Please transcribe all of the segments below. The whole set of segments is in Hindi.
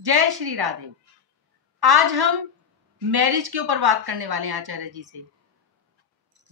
जय श्री राधे। आज हम मैरिज के ऊपर बात करने वाले हैं आचार्य जी से।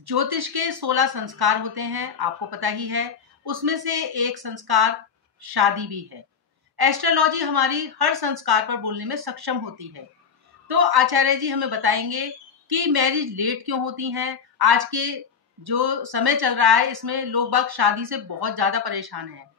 ज्योतिष के 16 संस्कार होते हैं, आपको पता ही है। उसमें से एक संस्कार शादी भी है। एस्ट्रोलॉजी हमारी हर संस्कार पर बोलने में सक्षम होती है। तो आचार्य जी हमें बताएंगे कि मैरिज लेट क्यों होती हैं। आज के जो समय चल रहा है इसमें लोग बाग शादी से बहुत ज्यादा परेशान हैं।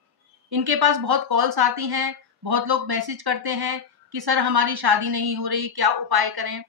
इनके पास बहुत कॉल्स आती हैं, बहुत लोग मैसेज करते हैं कि सर हमारी शादी नहीं हो रही, क्या उपाय करें।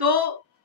तो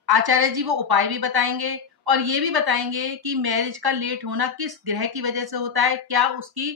आचार्य जी वो उपाय भी बताएंगे और ये भी बताएंगे कि मैरिज का लेट होना किस ग्रह की वजह से होता है, क्या उसकी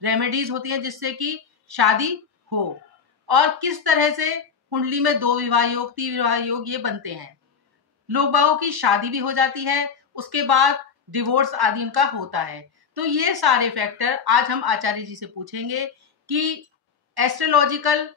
रेमेडीज होती हैं जिससे कि शादी हो, और किस तरह से कुंडली में 2 विवाह योग 3 विवाह योग ये बनते हैं। लोग बागों की शादी भी हो जाती है, उसके बाद डिवोर्स आदि उनका होता है। तो ये सारे फैक्टर आज हम आचार्य जी से पूछेंगे कि एस्ट्रोलॉजिकल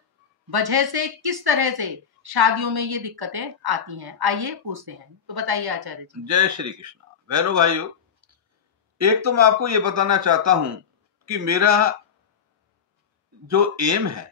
वजह से किस तरह से शादियों में ये दिक्कतें आती हैं। आइए पूछते हैं। तो बताइए आचार्य जी। जय श्री कृष्णा। बहनों भाइयों, एक तो मैं आपको ये बताना चाहता हूं कि मेरा जो एम है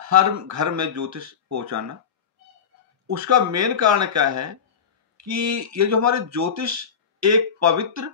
हर घर में ज्योतिष पहुंचाना, उसका मेन कारण क्या है कि ये जो हमारे ज्योतिष एक पवित्र,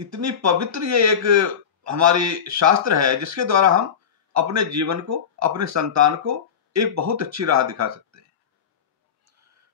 इतनी पवित्र ये एक हमारी शास्त्र है जिसके द्वारा हम अपने जीवन को, अपने संतान को एक बहुत अच्छी राह दिखा सकते हैं।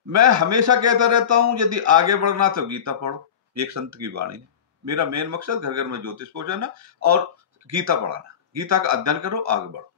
मैं हमेशा कहता रहता हूं, यदि आगे बढ़ना तो गीता पढ़ो, एक संत की वाणी है। मेरा मेन मकसद घर घर में ज्योतिष पहुंचाना और गीता पढ़ाना। गीता का अध्ययन करो, आगे बढ़ो।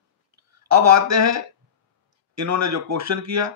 अब आते हैं, इन्होंने जो क्वेश्चन किया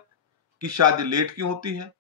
कि शादी लेट क्यों होती है,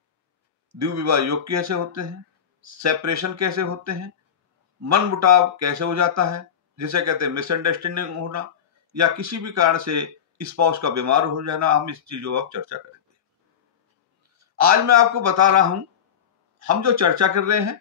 द्विविवाह विवाह योग कैसे होते हैं, सेपरेशन कैसे होते हैं, मन मुटाव कैसे हो जाता है, जिसे कहते हैं मिसअंडरस्टैंडिंग होना, या किसी भी कारण से स्पाउस का बीमार हो जाना। हम इस चीजों पर चर्चा करेंगे। आज मैं आपको बता रहा हूं, हम जो चर्चा कर रहे हैं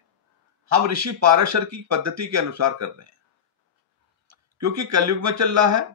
हम ऋषि पाराशर की पद्धति के अनुसार कर रहे हैं, क्योंकि कलयुग में चल रहा है।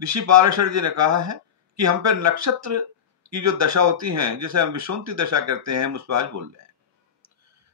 ऋषि पाराशर जी ने कहा है कि हम पे नक्षत्र की जो दशा होती है, जिसे हम विषुवंती दशा कहते हैं, हम उस पर आज बोल रहे हैं।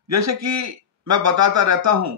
जैसे कि मैं बताता रहता हूं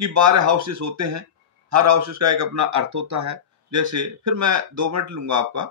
कि 12 हाउसेस होते हैं, हर हाउसेस का एक अपना अर्थ होता है। जैसे फिर मैं 2 मिनट लूंगा आपका,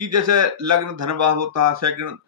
कि जैसे लग्न धन भाव होता है, सेकंड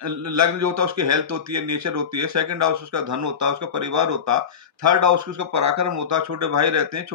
लग्न जो होता है उसकी हेल्थ होती है, नेचर होती है। सेकंड हाउस उसका धन होता है, उसका परिवार होता है। थर्ड हाउस उसका पराक्रम होता है, छोटे भाई रहते हैं।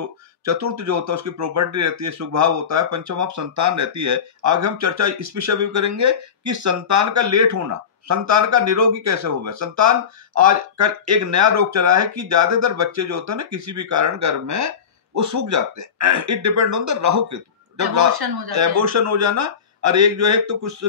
चतुर्थ जो होता है उसकी प्रॉपर्टी रहती है, सुखभाव होता है। पंचम हाउस संतान रहती है। आगे हम चर्चा इस विषय भी करेंगे कि संतान का लेट होना, संतान का निरोगी कैसे होगा। संतान आज कल एक नया रोग चला है कि ज्यादातर बच्चे जो होते हैं ना, किसी भी कारण घर में वो सूख जाते हैं। It depend on the Rahu Ketu, जब एबॉर्शन हो जाना, और एक जो है तो कुछ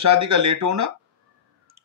शादी का लेट होना,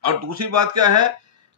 और दूसरी बात क्या है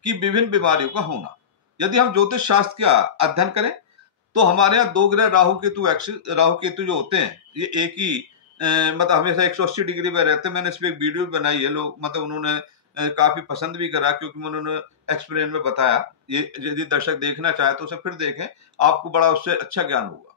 कि विभिन्न बीमारियों का होना। यदि हम ज्योतिष शास्त्र का अध्ययन करें तो हमारे यहाँ 2 ग्रह राहु केतु जो होते हैं, ये एक ही मतलब हमेशा 180 डिग्री पे रहते हैं। मैंने इस पर एक वीडियो भी बनाई है, लोग मतलब उन्होंने काफी पसंद भी करा, क्योंकि उन्होंने एक्सप्लेन में बताया। ये यदि दर्शक देखना चाहे तो उसे फिर देखें, आपको बड़ा उससे अच्छा ज्ञान होगा।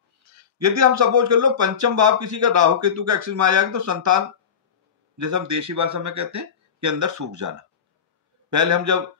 यदि हम सपोज कर लो पंचम भाव किसी का राहु केतु का एक्सिस में आ जाएगा तो संतान, जैसे हम देशी भाषा में कहते हैं, कि अंदर सूख जाना। पहले हम जब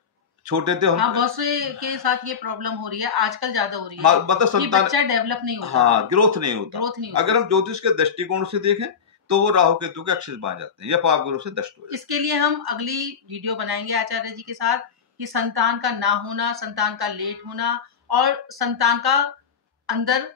छोटे थे, हम बहुत से के साथ ये प्रॉब्लम हो रही है, आजकल ज्यादा हो रही है, मतलब संतान, बच्चा डेवलप नहीं होता, हाँ, ग्रोथ नहीं होता। अगर हम ज्योतिष के दृष्टिकोण से देखें तो वो राहु केतु के अक्षर बन जाते हैं या पाप ग्रह से दष्ट हो जाते हैं। इसके लिए हम अगली वीडियो बनाएंगे आचार्य जी के साथ कि संतान का ना होना, संतान का लेट होना और संतान का अंदर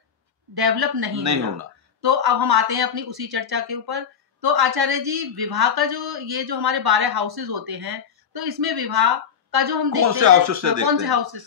डेवलप नहीं होना। तो अब हम आते हैं अपनी उसी चर्चा के ऊपर। तो आचार्य जी, विवाह का जो हमारे 12 हाउसेज होते हैं, तो इसमें विवाह का जो हम कौन से हाउसेस से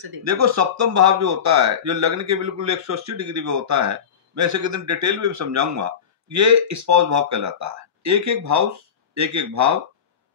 देखते हैं? देखो, सप्तम भाव जो होता है, जो लग्न के बिल्कुल 180 डिग्री में होता है, मैं इसे कितने डिटेल में भी समझाऊंगा, ये स्पाउस भाव कहलाता है। एक एक भाव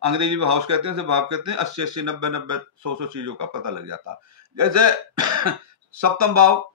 अंग्रेजी में हाउस कहते हैं, भाव कहते हैं। 80 90 90 100 चीजों का पता लग जाता है। जैसे सप्तम भाव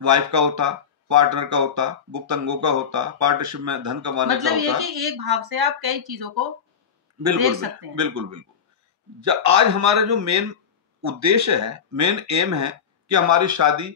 वाइफ का होता, पार्टनर का होता, गुप्त अंगों का होता, पार्टनरशिप में धन कमाने का होता। मतलब ये कि एक भाव से आप कई चीजों को देख सकते हैं। बिल्कुल। आज हमारा जो मेन उद्देश्य है, मेन एम है कि हमारी शादी,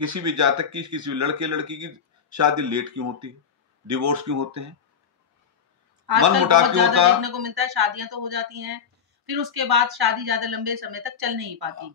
किसी भी जातक की, किसी भी लड़के लड़की की शादी लेट क्यों होती है, डिवोर्स क्यों होते हैं, मन मुटाव क्यों होता है। देखने को मिलता है शादियां तो हो जाती हैं, फिर उसके बाद शादी ज्यादा लंबे समय तक चल नहीं पाती।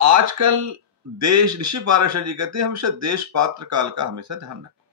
आजकल देश, ऋषि पाराशर जी कहते हैं, हमेशा देश पात्र काल का हमेशा ध्यान रखो।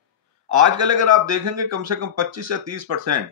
आजकल अगर आप देखेंगे कम से कम 25 या 30%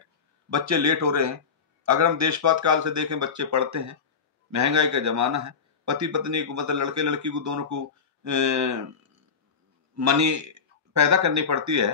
बच्चे लेट हो रहे हैं। अगर हम देशपात काल से देखें, बच्चे पढ़ते हैं, महंगाई का जमाना है, पति पत्नी को मतलब लड़के लड़की को दोनों को मनी पैदा करनी पड़ती है,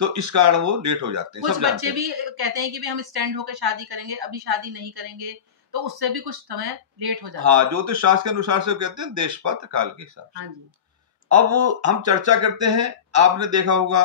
तो इस कारण वो लेट हो जाते हैं। कुछ बच्चे भी कहते हैं कि भी हम स्टैंड होकर शादी करेंगे, अभी शादी नहीं करेंगे, तो उससे भी कुछ समय लेट हो जाता है। हाँ, ज्योतिष शास्त्र के अनुसार से कहते हैं देशपात काल के हिसाब से। हाँ जी। अब हम चर्चा करते हैं, आपने देखा होगा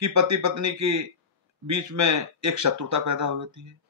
कि पति पत्नी के बीच में एक शत्रुता पैदा हो जाती है।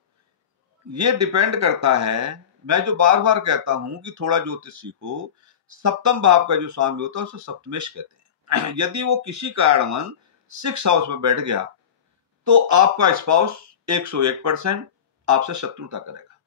ये डिपेंड करता है, मैं जो बार बार कहता हूं कि थोड़ा ज्योतिष सीखो, सप्तम भाव का जो स्वामी होता है उसे सप्तमेश कहते हैं। यदि वो किसी कारणवश 6th हाउस में बैठ गया तो आपका स्पाउस 101% आपसे शत्रुता करेगा।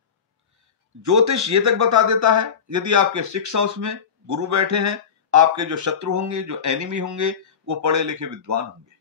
ज्योतिष ये तक बता देता है, यदि आपके 6th हाउस में गुरु बैठे हैं, आपके जो शत्रु होंगे, जो एनिमी होंगे, वो पढ़े लिखे विद्वान होंगे।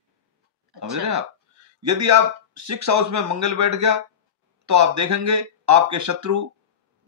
समझ रहे हैं आप? यदि आप 6th हाउस में मंगल बैठ गया तो आप देखेंगे आपके शत्रु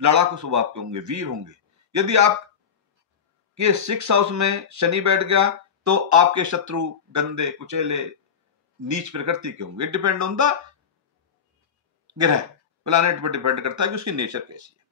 लड़ाकू स्वभाव के होंगे, वीर होंगे। यदि आपके 6th हाउस में शनि बैठ गया तो आपके शत्रु गंदे, कुचेले, नीच प्रकृति के होंगे। डिपेंड ऑन द ग्रह, प्लैनेट पर डिपेंड करता है कि उसकी नेचर कैसी है।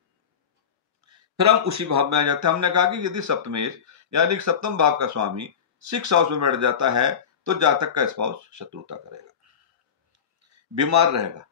फिर हम उसी भाव में आ जाते हैं। हमने कहा कि यदि सप्तमेश यानी सप्तम भाव का स्वामी 6th हाउस में बैठ जाता है तो जातक का स्पाउस शत्रुता करेगा, बीमार रहेगा।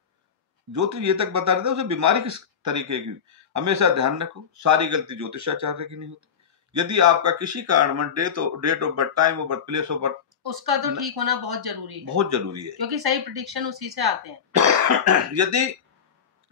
ज्योतिष ये तक बता रहे थे उसे बीमारी किस तरीके की। हमेशा ध्यान रखो, सारी गलती ज्योतिषाचार्य की नहीं होती। यदि आपका किसी कारण में date of birth, time of birth, place of birth, उसका तो ठीक होना बहुत जरूरी है, बहुत जरूरी है, क्योंकि सही प्रेडिक्शन उसी से आते हैं। यदि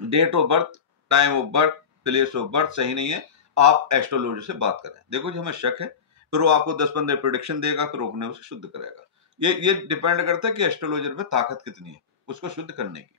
date of birth, time of birth, place of birth सही नहीं है, आप एस्ट्रोलॉजी से बात करें। देखो जी हमें शक है, फिर वो आपको 10-15 प्रेडिक्शन देगा, फिर अपने उसे शुद्ध करेगा। ये डिपेंड करता है कि एस्ट्रोलॉजर में ताकत कितनी है उसको शुद्ध करने की।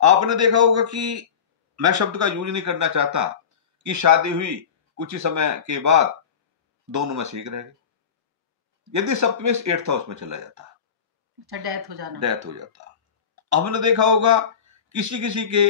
आपने देखा होगा कि मैं शब्द का यूज नहीं करना चाहता कि शादी हुई कुछ ही समय के बाद दोनों में सीख रह गए। यदि सप्तमेश 8th हाउस में चला जाता, अच्छा, डेथ हो जाता। हमने देखा होगा किसी किसी के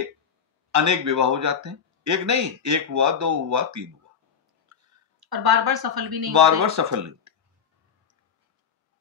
अनेक विवाह हो जाते हैं, एक नहीं, 1 हुआ, 2 हुआ, 3 हुआ, और बार बार सफल भी नहीं बार सफल नहीं होते।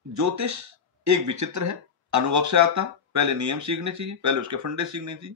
ज्योतिष एक विचित्र है, अनुभव से आता। पहले नियम सीखने चाहिए, पहले उसके फंडे सीखने चाहिए।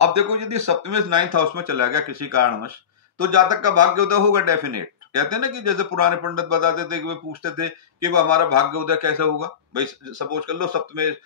अब देखो यदि सप्तमेश 9th हाउस में चला गया किसी कारणवश, तो जातक का भाग्योदय होगा डेफिनेट। कहते हैं ना कि जैसे पुराने पंडित बताते थे कि वे पूछते थे कि वो हमारा भाग्योदय कैसे होगा। भाई सपोज कर लो सप्तमेश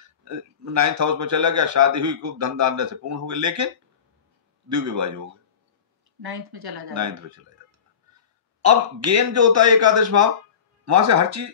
9th हाउस में चला गया, शादी हुई, खूब धन धान्य से पूर्ण हो गए, लेकिन द्विविवाह हो गए, 9th में चला जाता। अब गेन जो होता है एकादश भाव, वहां से हर चीज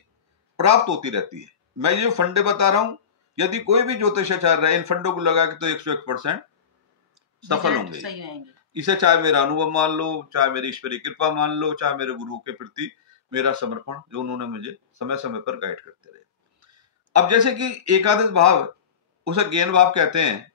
प्राप्त होती रहती है। मैं ये फंडे बता रहा हूं, यदि कोई भी ज्योतिषाचार्य इन फंडों को लगा के तो 101% सफल होंगे। इसे चाहे मेरा अनुभव मान लो, चाहे मेरी ईश्वरीय कृपा मान लो, चाहे मेरे गुरु के प्रति मेरा समर्पण, जो उन्होंने मुझे समय समय पर गाइड करते रहे। अब जैसे कि एकादश भाव उसे ज्ञान भाव कहते हैं,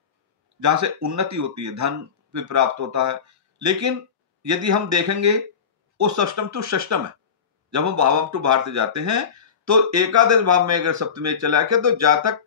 जहां से उन्नति होती है, धन भी प्राप्त होता है। लेकिन यदि हम देखेंगे वो षष्टम टू षष्टम है। जब हम भावम टू भारत जाते हैं तो एकादश भाव में अगर सप्तमी चला के तो जातक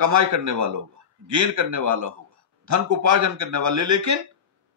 कमाई करने वाला होगा, गेन करने वाला होगा, धन को उपार्जन करने वाले, लेकिन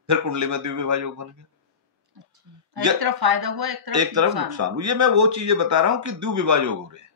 फिर कुंडली में द्विविवाह योग बन गया। एक तरफ फायदा हुआ, एक तरफ नुकसान हुआ। ये मैं वो चीजें बता रहा हूं कि द्विविवाह योग हो रहे हैं।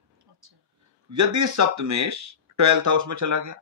यदि सप्तमेश 12th हाउस में चला गया,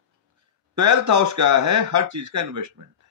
12th हाउस क्या है, हर चीज का इन्वेस्टमेंट है।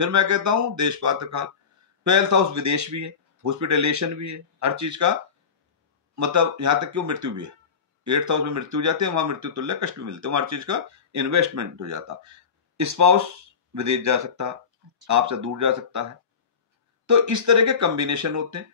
फिर मैं कहता हूं देशपात काल, 12th हाउस विदेश भी है, हॉस्पिटलेशन भी है, हर चीज का मतलब, यहां तक कि मृत्यु भी है। 8th हाउस में मृत्यु हो जाती है, वहां मृत्यु तुल्य कष्ट मिलते हैं, हर चीज का इन्वेस्टमेंट हो जाता। स्पाउस विदेश जा सकता, आपसे दूर जा सकता है। तो इस तरह के कॉम्बिनेशन होते हैं,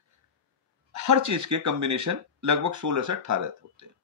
हर चीज के कॉम्बिनेशन लगभग 16 से 18 होते हैं।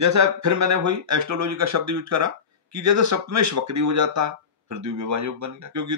जैसा फिर मैंने वही एस्ट्रोलॉजी का शब्द यूज करा कि जैसे सप्तमेश वक्री हो जाता, फिर द्विविवाह योग बन गया, क्योंकि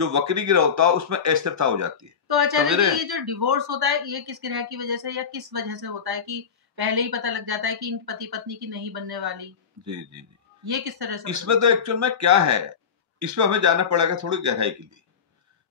जो वक्री ग्रह होता है उसमें अस्थिरता हो जाती है। तो आचार्य जी, ये जो डिवोर्स होता है ये किस ग्रह की वजह से या किस वजह से होता है कि पहले ही पता लग जाता है कि इन पति पत्नी की नहीं बनने वाली? जी जी जी, ये किस तरह से? इसमें तो एक्चुअल में क्या है, इसमें हमें जाना पड़ेगा थोड़ी गहराई के लिए।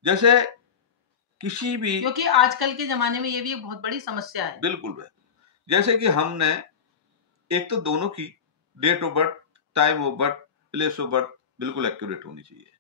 जैसे किसी भी, क्योंकि आजकल के जमाने में ये भी एक बहुत बड़ी समस्या है। बिल्कुल। जैसे कि हमने एक तो दोनों की date of birth, time of birth, place of birth बिल्कुल एक्यूरेट होनी चाहिए।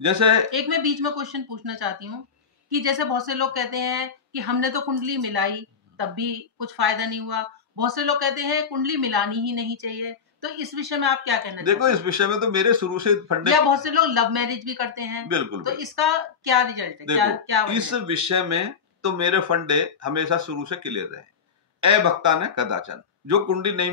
जैसे एक मैं बीच में क्वेश्चन पूछना चाहती हूँ कि जैसे बहुत से लोग कहते हैं कि हमने तो कुंडली मिलाई तब भी कुछ फायदा नहीं हुआ, बहुत से लोग कहते हैं कुंडली मिलानी ही नहीं चाहिए, तो इस विषय में आप क्या कहना चाहते हैं? देखो, इस विषय में तो मेरे शुरू से फंडे, या बहुत से लोग लव मैरिज भी करते हैं, बिल्कुल, तो इसका क्या रिजल्ट है? क्या इस विषय में तो मेरे फंडे हमेशा शुरू से क्लियर रहे। ए भक्ता ने कदाचन, जो कुंडली नहीं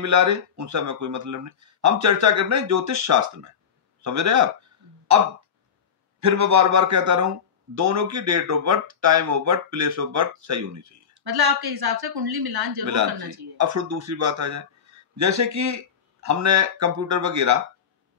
मिला रहे उनसे हमें कोई मतलब नहीं। हम चर्चा कर रहे हैं ज्योतिष शास्त्र में, समझ रहे हैं आप। अब फिर मैं बार बार कहता रहूं, दोनों की date of birth, time of birth, place of birth सही होनी चाहिए। मतलब आपके हिसाब से कुंडली मिलान जरूर करना चाहिए। अब फिर दूसरी बात आ जाए, जैसे कि हमने कंप्यूटर वगैरह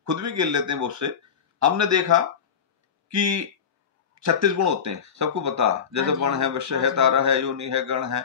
खुद भी खेल लेते हैं बहुत से, हमने देखा कि 36 गुण होते हैं, सबको पता, जैसे वर्ण है, वश्य है, तारा है, योनि है, गण है,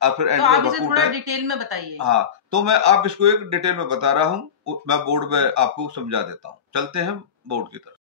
और फिर तो आप इसे थोड़ा डिटेल में बताइए। हाँ, तो मैं आप इसको एक डिटेल में बता रहा हूँ, मैं बोर्ड में आपको समझा देता हूँ। चलते हैं बोर्ड की तरफ।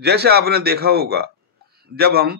जैसे आपने देखा होगा, जब हम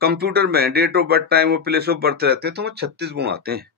कंप्यूटर में date of birth, time of place of birth रहते हैं तो वो 36 गुण आते हैं,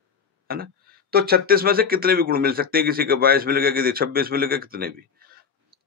है ना। तो 36 में से कितने भी गुण मिल सकते हैं, किसी का 22 मिलेगा, किसी 26 मिलेगा, कितने भी।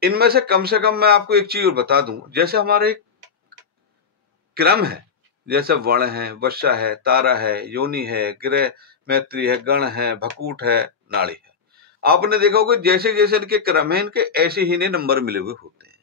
इनमें से कम मैं आपको एक चीज और बता दूं, जैसे हमारे क्रम है, जैसे वर्ण है, वश्या है, तारा है, योनि है, ग्रह, मैत्री है, गण है, भकूट है, नाड़ी है। आपने देखा होगा जैसे जैसे इनके क्रम है, इनके ऐसे ही इन्हें नंबर मिले हुए होते हैं।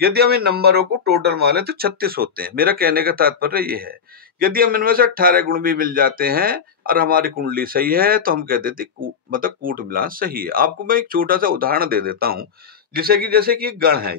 यदि हम इन नंबरों को टोटल माने तो 36 होते हैं। मेरा कहने का तात्पर्य ये है, यदि हम इनमें से 18 गुण भी मिल जाते हैं और हमारी कुंडली सही है तो हम कह देते मतलब कूट मिलान सही है। आपको मैं एक छोटा सा उदाहरण दे देता हूं, जैसे कि गण है,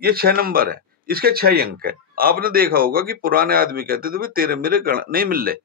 ये 6 नंबर है, इसके 6 अंक है। आपने देखा होगा कि पुराने आदमी कहते थे, तेरे मेरे गण नहीं मिल रहे,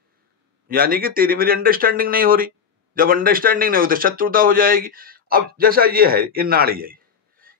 यानी कि तेरी मेरी अंडरस्टैंडिंग नहीं हो रही। जब अंडरस्टैंडिंग नहीं हो तो शत्रुता हो जाएगी। अब जैसा ये है, ये नाड़ी है,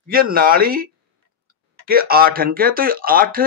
ये नाड़ी के 8 अंक है, तो ये 8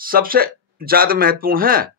सबसे ज्यादा महत्वपूर्ण है।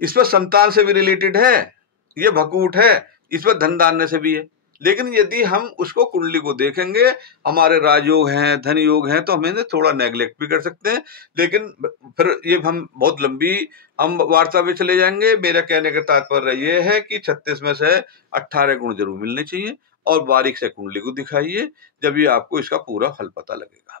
इस पर संतान से भी रिलेटेड है, ये भकूट है, इस पर धन धान्य से भी है। लेकिन यदि हम उसको कुंडली को देखेंगे, हमारे राजयोग हैं, धन योग हैं, तो हमें थोड़ा नेग्लेक्ट भी कर सकते हैं। लेकिन फिर ये हम बहुत लंबी हम वार्ता में चले जाएंगे। मेरा कहने का तात्पर्य ये है कि 36 में से 18 गुण जरूर मिलने चाहिए, और बारीक से कुंडली को दिखाइए, जब ये आपको इसका पूरा फल पता लगेगा।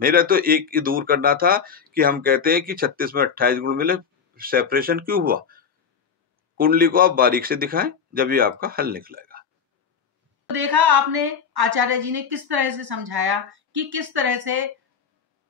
मेरा तो एक ही दूर करना था कि हम कहते हैं कि 36 में 28 गुण मिले, सेपरेशन क्यों हुआ। कुंडली को आप बारीक से दिखाएं, जब ये आपका हल निकलेगा। तो देखा आपने, आचार्य जी ने किस तरह से समझाया कि किस तरह से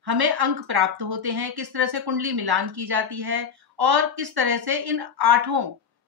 हमें अंक प्राप्त होते हैं, किस तरह से कुंडली मिलान की जाती है, और किस तरह से इन 8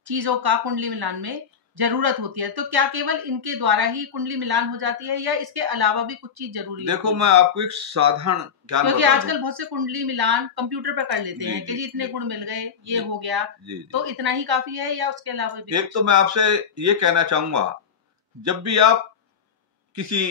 चीजों का कुंडली मिलान में जरूरत होती है। तो क्या केवल इनके द्वारा ही कुंडली मिलान हो जाती है, या इसके अलावा भी कुछ चीज जरूरी है? देखो, मैं आपको एक साधारण ज्ञान, क्योंकि आजकल बहुत से कुंडली मिलान कंप्यूटर पर कर लेते हैं कि जी इतने गुण मिल गए, ये हो गया, तो इतना ही काफी है या उसके अलावा भी? एक तो मैं आपसे ये कहना चाहूंगा, जब भी आप किसी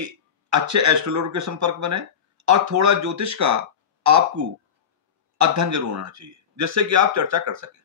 अच्छे एस्ट्रोलॉजर के संपर्क बने, और थोड़ा ज्योतिष का आपको अध्ययन जरूर होना चाहिए, जिससे कि आप चर्चा कर सकें।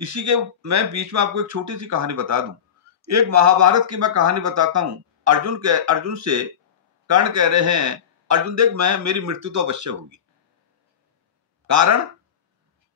इसी के मैं बीच में आपको एक छोटी सी कहानी बता दूं। एक महाभारत की मैं कहानी बताता हूं। अर्जुन से कर्ण कह रहे हैं, अर्जुन देख, मेरी मृत्यु तो अवश्य होगी। कारण,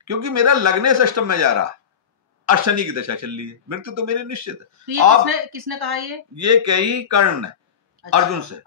क्योंकि मेरा लगने सिस्टम में जा रहा है और शनि की दशा चल रही है, मृत्यु तो मेरी निश्चित है। तो ये किसने कहा? ये कही कर्ण ने। अच्छा,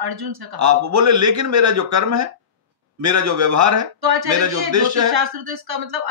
अर्जुन से कहा। आप बोले, लेकिन मेरा जो कर्म है, मेरा जो व्यवहार है, तो मेरा जो उद्देश्य है, शास्त्र तो इसका मतलब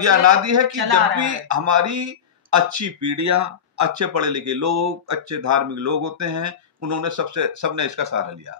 ये अनादि है कि जब भी हमारी अच्छी पीढ़ियां, अच्छे पढ़े लिखे लोग, अच्छे धार्मिक लोग होते हैं, उन्होंने सबने इसका सहारा लिया।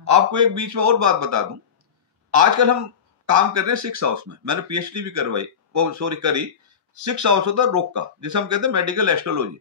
आपको एक बीच में और बात बता दूं, आजकल हम काम कर रहे हैं 6 हाउस में। मैंने पीएचडी भी करी। 6 हाउस होता है रोग का, जिसे हम कहते हैं मेडिकल एस्ट्रोलॉजी।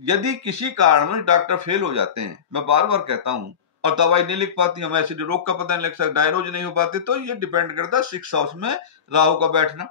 यदि किसी कारण में डॉक्टर फेल हो जाते हैं, मैं बार बार कहता हूं, और दवाई नहीं लिख पाती, हमें ऐसे रोग का पता नहीं लग सकता, डायग्नोज नहीं हो पाते, तो ये डिपेंड करता है 6 हाउस में राहु का बैठना।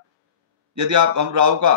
यदि हम राहु का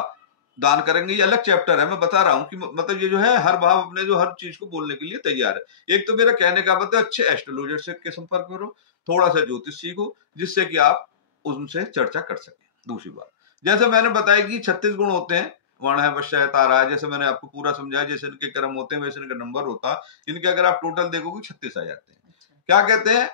दान करेंगे, ये अलग चैप्टर है, मैं बता रहा हूं कि मतलब ये जो है, हर भाव अपने जो हर चीज को बोलने के लिए तैयार है। एक तो मेरा कहने का मतलब, अच्छे एस्ट्रोलॉजर से के संपर्क में रहो, थोड़ा सा ज्योतिष सीखो, जिससे कि आप उनसे चर्चा कर सकें। दूसरी बात, जैसे मैंने बताया कि 36 गुण होते हैं, वर्ण है, वश्य है, तारा है, जैसे मैंने आपको पूरा समझाया, जैसे इनके क्रम होते हैं वैसे इनका नंबर होता है। इनके अगर आप टोटल देखोगे 36 आ जाते हैं। अच्छा। क्या कहते हैं,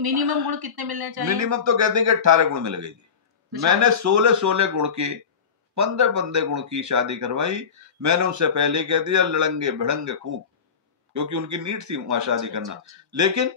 मिनिमम गुण कितने मिलने चाहिए? मिनिमम तो कहते हैं कि 18 गुण मिल गए। मैंने 16 गुण के 15 गुण की शादी करवाई। मैंने उनसे पहले कह दिया, लड़ंगे भिड़ंगे खूब, क्योंकि उनकी नीड थी वहां शादी करना। लेकिन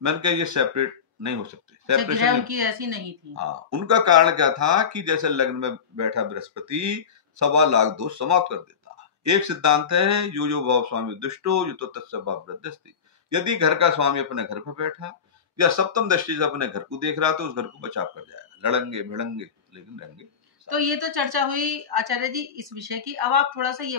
मैंने कहा ये सेपरेट नहीं हो सकते, सेपरेशन उनकी ऐसी नहीं थी। हाँ, उनका कारण क्या था कि जैसे लग्न में बैठा बृहस्पति 1.25 लाख दोष समाप्त कर देता, एक सिद्धांत है, यो यो भाव स्वामी दुष्टो यो तो तत्सव भाव वृद्धस्ति। यदि घर का स्वामी अपने घर पर बैठा या सप्तम दृष्टि से अपने घर को देख रहा तो उस घर को बचाव कर जाएगा। लड़ेंगे भिड़ेंगे लेकिन रहेंगे। तो ये तो चर्चा हुई आचार्य जी इस विषय की। अब आप थोड़ा सा ये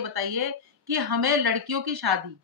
बताइए कि हमें लड़कियों की शादी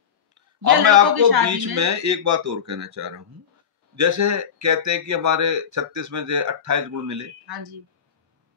या अब मैं लड़कों की आपको शादी बीच में एक बात और कहना चाह रहा हूँ। जैसे कहते हैं कि हमारे 36 में से 28 गुण मिले। हाँ जी।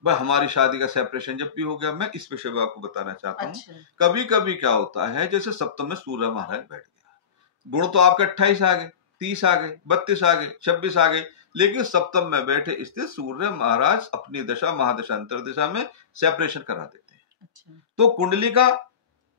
वह हमारी शादी का सेपरेशन जब भी हो गया, मैं इस विषय में आपको बताना चाहता हूँ। अच्छा। कभी कभी क्या होता है, जैसे सप्तम में सूर्य महाराज बैठ गया, गुण तो आपके 28 आ गए, 30 आ गए, 32 आ गए, 26 आ गए, लेकिन सप्तम में बैठे स्थित सूर्य महाराज अपनी दशा महादशा अंतर दिशा में सेपरेशन करा देते हैं। अच्छा। तो कुंडली का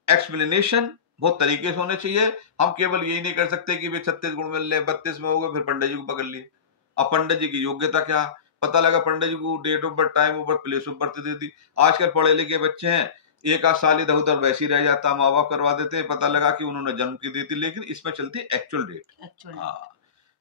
एक्सप्लेनेशन बहुत तरीके से होने चाहिए। हम केवल यही नहीं कर सकते कि वे 36 गुण मिल रहे, 32 में हो गए, फिर पंडित जी को पकड़ लिए। अब पंडित जी की योग्यता क्या, पता लगा पंडित जी को date of birth, time of birth, place of birth दे दी। आजकल पढ़े लिखे बच्चे हैं, एक आध साल इधर उधर वैसे ही रह जाता, माँ बाप करवा देते हैं, पता लगा कि उन्होंने जन्म की दी थी, लेकिन इसमें चलती एक्चुअल डेट। हाँ,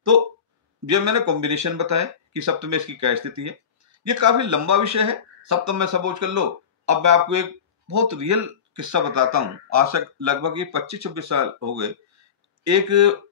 तो ये मैंने कॉम्बिनेशन बताया कि सप्तम की क्या स्थिति है। ये काफी लंबा विषय है, सप्तम में सपोज कर लो। अब मैं आपको एक बहुत रियल किस्सा बताता हूँ। आज तक लगभग ये 25-26 साल हो गए। एक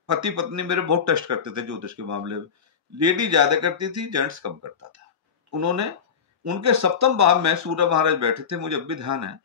पति पत्नी मेरे बहुत टेस्ट करते थे ज्योतिष के मामले में। लेडी ज्यादा करती थी, जेंट्स कम करता था। उन्होंने उनके सप्तम भाव में सूर्य महाराज बैठे थे, मुझे अब भी ध्यान है।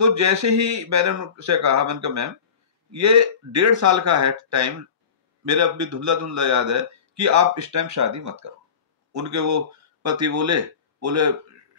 तो जैसे ही मैंने उनसे कहा, मैंने कहा मैम ये 1.5 साल का है टाइम, मेरे अब भी धुंधला धुंधला याद है कि आप इस टाइम शादी मत करो। उनके वो पति बोले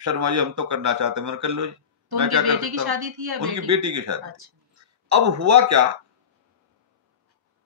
शर्मा जी हम तो करना चाहते हैं। मैंने कर लो जी। तो मैं उनकी क्या कर बेटी की सकता हूँ? शादी थी या उनकी बेटी की शादी। अच्छा। अब हुआ क्या,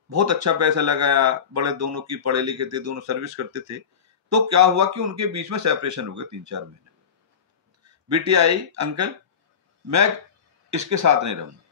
बहुत अच्छा पैसा लगाया, बड़े दोनों की पढ़े लिखे थे, दोनों सर्विस करते थे। तो क्या हुआ कि उनके बीच में सेपरेशन हो गए 3-4 महीने। बेटी आई, अंकल मैं इसके साथ नहीं रहूंगा।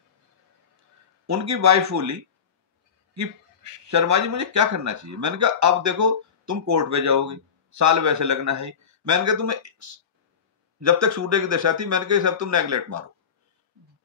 उनकी वाइफ बोली कि शर्मा जी मुझे क्या करना चाहिए। मैंने कहा अब देखो तुम कोर्ट में जाओगे, साल वैसे लगना है। मैंने कहा तुम्हें जब तक सूर्य की दशा थी, मैंने कहा सब तुम नेगलेक्ट मारो।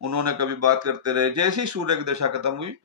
उन्होंने कभी बात करते रहे। जैसे ही सूर्य की दशा खत्म हुई,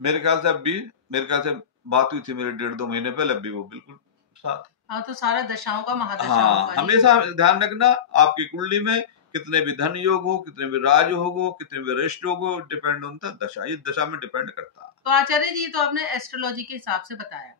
मेरे ख्याल से अब भी बात हुई थी मेरे 1.5-2 महीने पहले, अब भी वो बिल्कुल साथ। हाँ, तो सारा दशाओं का महादशाओं हाँ, का हमेशा ध्यान रखना आपकी कुंडली में कितने भी धन योग हो, कितने भी राज योग हो, कितने भी रिष्ट योग हो, डिपेंड होता है दशा, इस दशा में डिपेंड करता है। तो आचार्य जी तो आपने एस्ट्रोलॉजी के हिसाब से बताया,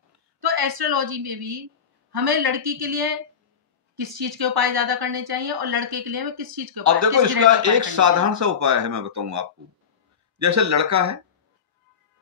तो एस्ट्रोलॉजी में भी हमें लड़की के लिए किस चीज के उपाय ज्यादा करने चाहिए और लड़के के लिए हमें किस चीज के उपाय? अब देखो इसका एक साधारण सा उपाय है, मैं बताऊंगा आपको। जैसे लड़का है,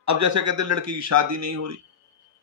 अब जैसे कहते हैं लड़की की शादी नहीं हो रही,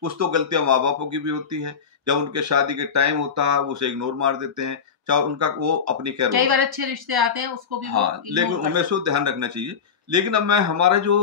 कुछ तो गलतियां माँ बापों की भी होती है। जब उनके शादी के टाइम होता है वो उसे इग्नोर मार देते हैं, चाहे उनका वो अपनी केयर। कई बार अच्छे रिश्ते आते हैं उसको भी हाँ, लेकिन उनमें से ध्यान रखना चाहिए। लेकिन अब मैं हमारा जो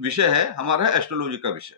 विषय है, हमारा एस्ट्रोलॉजी का विषय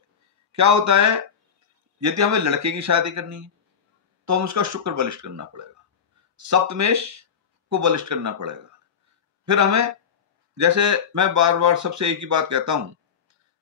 क्या होता है, यदि हमें लड़के की शादी करनी है तो हम उसका शुक्र बलिष्ठ करना पड़ेगा, सप्तमेश को बलिष्ठ करना पड़ेगा। फिर हमें, जैसे मैं बार बार सबसे एक ही बात कहता हूं,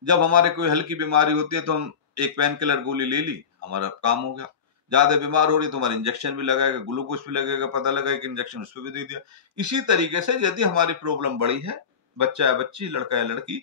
जब हमारे कोई हल्की बीमारी होती है तो हम एक पेन किलर गोली ले ली, हमारा काम हो गया। ज्यादा बीमार हो रही तो हमारा इंजेक्शन भी लगाएगा, ग्लूकोज भी लगेगा, पता लगा कि इंजेक्शन उस पर भी दे दिया। इसी तरीके से यदि हमारी प्रॉब्लम बड़ी है, बच्चा है बच्ची, लड़का है लड़की,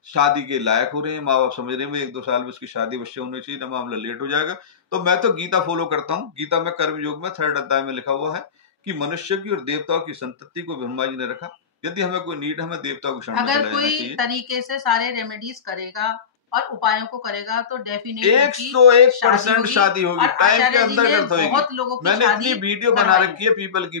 शादी के लायक हो रहे हैं, माँ बाप समझ रहे हैं 1-2 साल में उसकी शादी अवश्य होनी चाहिए, ना मामला लेट हो जाएगा, तो मैं तो गीता फॉलो करता हूँ। गीता में कर्म योग में 3rd अध्याय में लिखा हुआ है कि मनुष्य की और देवताओं की संतति को ब्रह्मा जी ने रखा। यदि हमें कोई नीड, हमें देवताओं को शरण में अगर कोई तरीके से सारे रेमेडीज करेगा और उपायों को करेगा तो डेफिनेटली 101% शादी होगी, टाइम के अंदर होगी। बहुत लोगों की मैंने इतनी वीडियो बना रखी है, पीपल की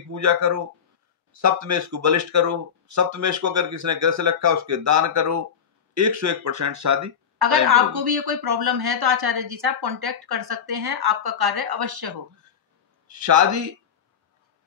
पूजा करो, सप्तमेश को बलिष्ठ करो, सप्तमेश को अगर किसी ने ग्रह से रखा उसके दान करो, 101% शादी। अगर आपको भी ये कोई प्रॉब्लम है तो आचार्य जी से आप कांटेक्ट कर सकते हैं, आपका कार्य अवश्य हो। शादी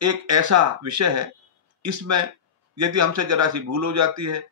एक ऐसा विषय है, इसमें यदि हमसे जरा सी भूल हो जाती है,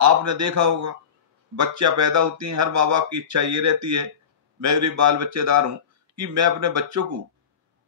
आपने देखा होगा बच्चा पैदा होती है, हर माँ बाप की इच्छा ये रहती है, मैं भी बाल बच्चेदार हूं, कि मैं अपने बच्चों को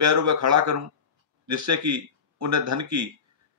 पैरों में खड़ा करूं जिससे कि उन्हें धन की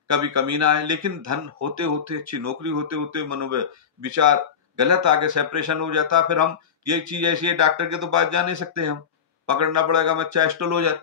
कभी कमी ना आए। लेकिन धन होते होते, अच्छी नौकरी होते होते मनो में विचार गलत आके सेपरेशन हो जाता। फिर हम ये चीज ऐसी है, डॉक्टर के तो पास जा नहीं सकते, हम पकड़ना पड़ेगा बच्चा एस्ट्रोलॉजर।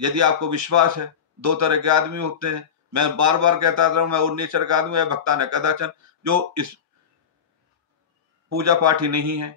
यदि आपको विश्वास है, 2 तरह के आदमी होते हैं, मैं बार बार कहता रहा हूं, मैं और नेचर का आदमी है, भक्ता ने कदाचन, जो इस पूजा पाठ ही नहीं है,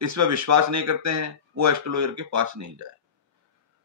इसमें विश्वास नहीं करते हैं, वो एस्ट्रोलॉजर के पास नहीं जाए।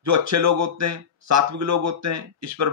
जो अच्छे लोग होते हैं, सात्विक लोग होते हैं, इस पर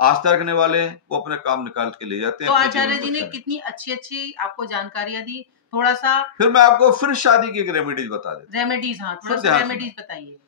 आस्था रखने वाले हैं वो अपने काम निकाल के ले जाते हैं। तो आचार्य जी ने कितनी अच्छी अच्छी आपको जानकारियां दी। थोड़ा सा फिर मैं आपको फिर शादी की एक रेमेडीज बता देता हूं। रेमेडीज, हाँ थोड़ा सा रेमेडीज बताइए।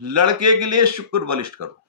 लड़के के लिए शुक्र बलिष्ठ करो।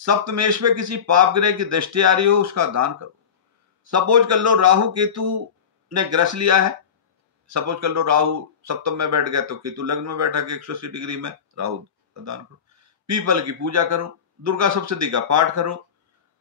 सप्तमेश में किसी पाप ग्रह की दृष्टि आ रही हो उसका दान करो। सपोज कर लो राहु केतु ने ग्रस लिया है, सपोज कर लो राहु सप्तम में बैठ गया तो केतु लग्न में बैठा के 180 डिग्री में, राहु का दान करो। पीपल की पूजा करो, दुर्गा सप्तशती का पाठ करो।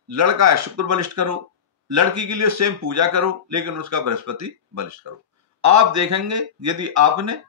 लड़का है शुक्र बलिष्ठ करो, लड़की के लिए सेम पूजा करो लेकिन उसका बृहस्पति बलिष्ठ करो। आप देखेंगे यदि आपने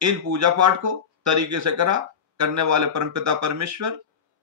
इन पूजा पाठ को तरीके से करा, करने वाले परमपिता परमेश्वर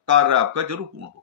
कार्य आपका जरूर पूर्ण होगा।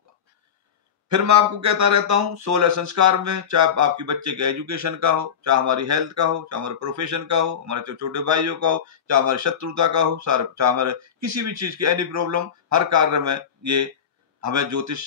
फिर मैं आपको कहता रहता हूं 16 संस्कार में, चाहे आपके बच्चे के एजुकेशन का हो, चाहे हमारी हेल्थ का हो, चाहे हमारे प्रोफेशन का हो, हमारे छोटे भाइयों का हो, चाहे हमारी शत्रुता का हो, चाहे हमारे किसी भी चीज की एनी प्रॉब्लम, हर कार्य में ये हमें ज्योतिष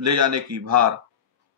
ले जाने की भार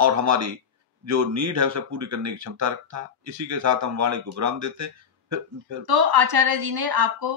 और हमारी जो नीड है उसे पूरी करने की क्षमता रखता है। इसी के साथ हम वाणी को विराम देते हैं। फिर तो आचार्य जी ने आपको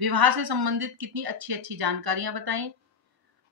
विवाह से संबंधित कितनी अच्छी अच्छी जानकारियां बताई।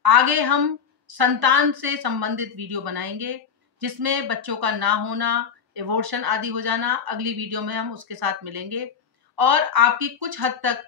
आगे हम संतान से संबंधित वीडियो बनाएंगे जिसमें बच्चों का ना होना, एबॉर्शन आदि हो जाना, अगली वीडियो में हम उसके साथ मिलेंगे और आपकी कुछ हद तक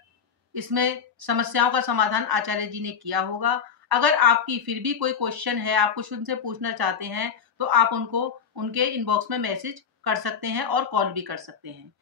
इसमें समस्याओं का समाधान आचार्य जी ने किया होगा। अगर आपकी फिर भी कोई क्वेश्चन है, आप कुछ उनसे पूछना चाहते हैं तो आप उनको उनके इनबॉक्स में मैसेज कर सकते हैं और कॉल भी कर सकते हैं।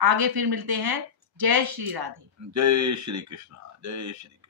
आगे फिर मिलते हैं। जय श्री राधे। जय श्री कृष्ण। जय श्री कृष्ण।